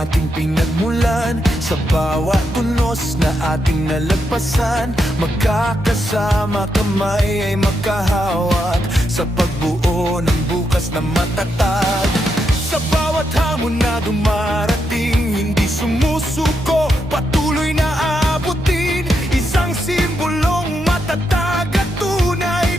ating pinagmulan. Sa bawat tunos na ating nalagpasan, magkakasama, kamay ay magkahawak sa pagbuo ng bukas na matatag. Sa bawat hamon na dumarating, hindi sumusuko, patuloy na abutin. Isang simbolong matatag at tunay,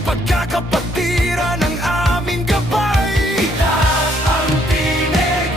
pagkakapatiran ng aming gabay. Itaas ang tinig,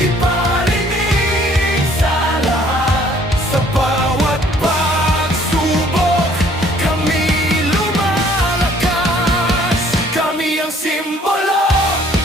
iparinig sa lahat. Sa bawat pagsubok, kami lumalakas. Kami ang simbolo,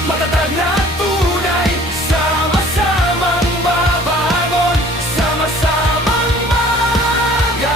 matatag na tunay, sama-samang babangon, sama-samang magalay.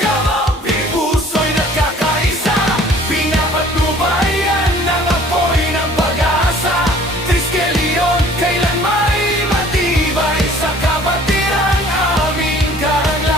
Kampi puso'y nagkakaisa, pinapatnubayan ng apoy ng pag-asa. Triskelion, kailan may matibay sa kabatirang aming karanglay.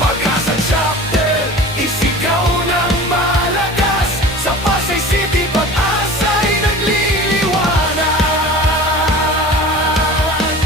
Pag-asa Chapter, isigaw ng malakas. Sa Pasay City, pag-asa'y nagliliwanag.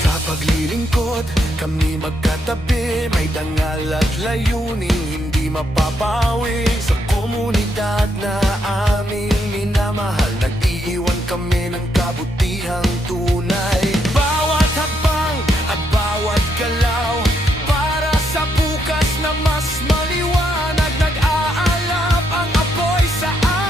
Sa paglilingkod, kami magkatabi, may dangal at layuning hindi mapapawi. Sa komunidad na aming minamahal, nag-iiwan kami ng kabutihang tunay. Bawat hakbang at bawat galaw, para sa bukas na mas maliwanag. Nag-aalap ang apoy sa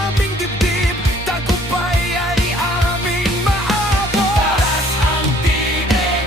aming dibdib, tagumpay ay aming maabot. Taas ang tinig,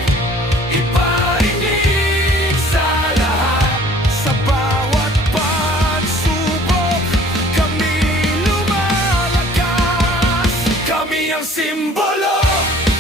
iparinig sa lahat. Sa bawat pagsubok, kami lumalakas. Kami ang simbolo,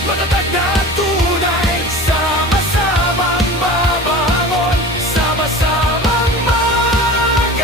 matatag na tunay, sama-samang babangon, sama-samang magalay.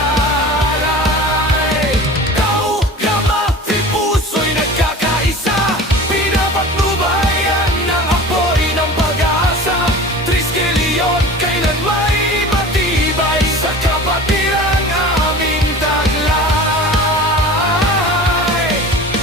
Kampi puso'y nagkakaisa, pinapatnubayan ng apoy ng pag-asa. Triskelion, kailan may matibay sa kabatirang aming taglay.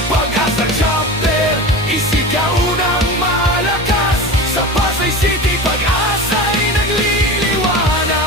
Pag-asa Chapter, isigaw ng malakas. Sa Pasay City, pag-asa'y nagliliwanag.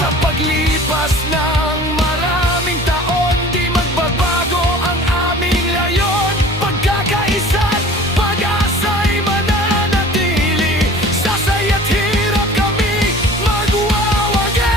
Sa paglipas ng maraming taon, di magbabago ang aming layon. Pagkakaisa't pag-asa'y mananatili. Sa saya't hirap kami magwawagay.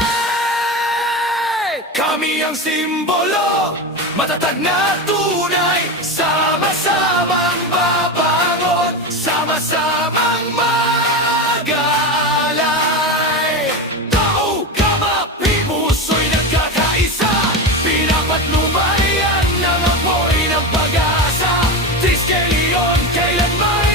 Kami ang simbolo, matatag na tunay,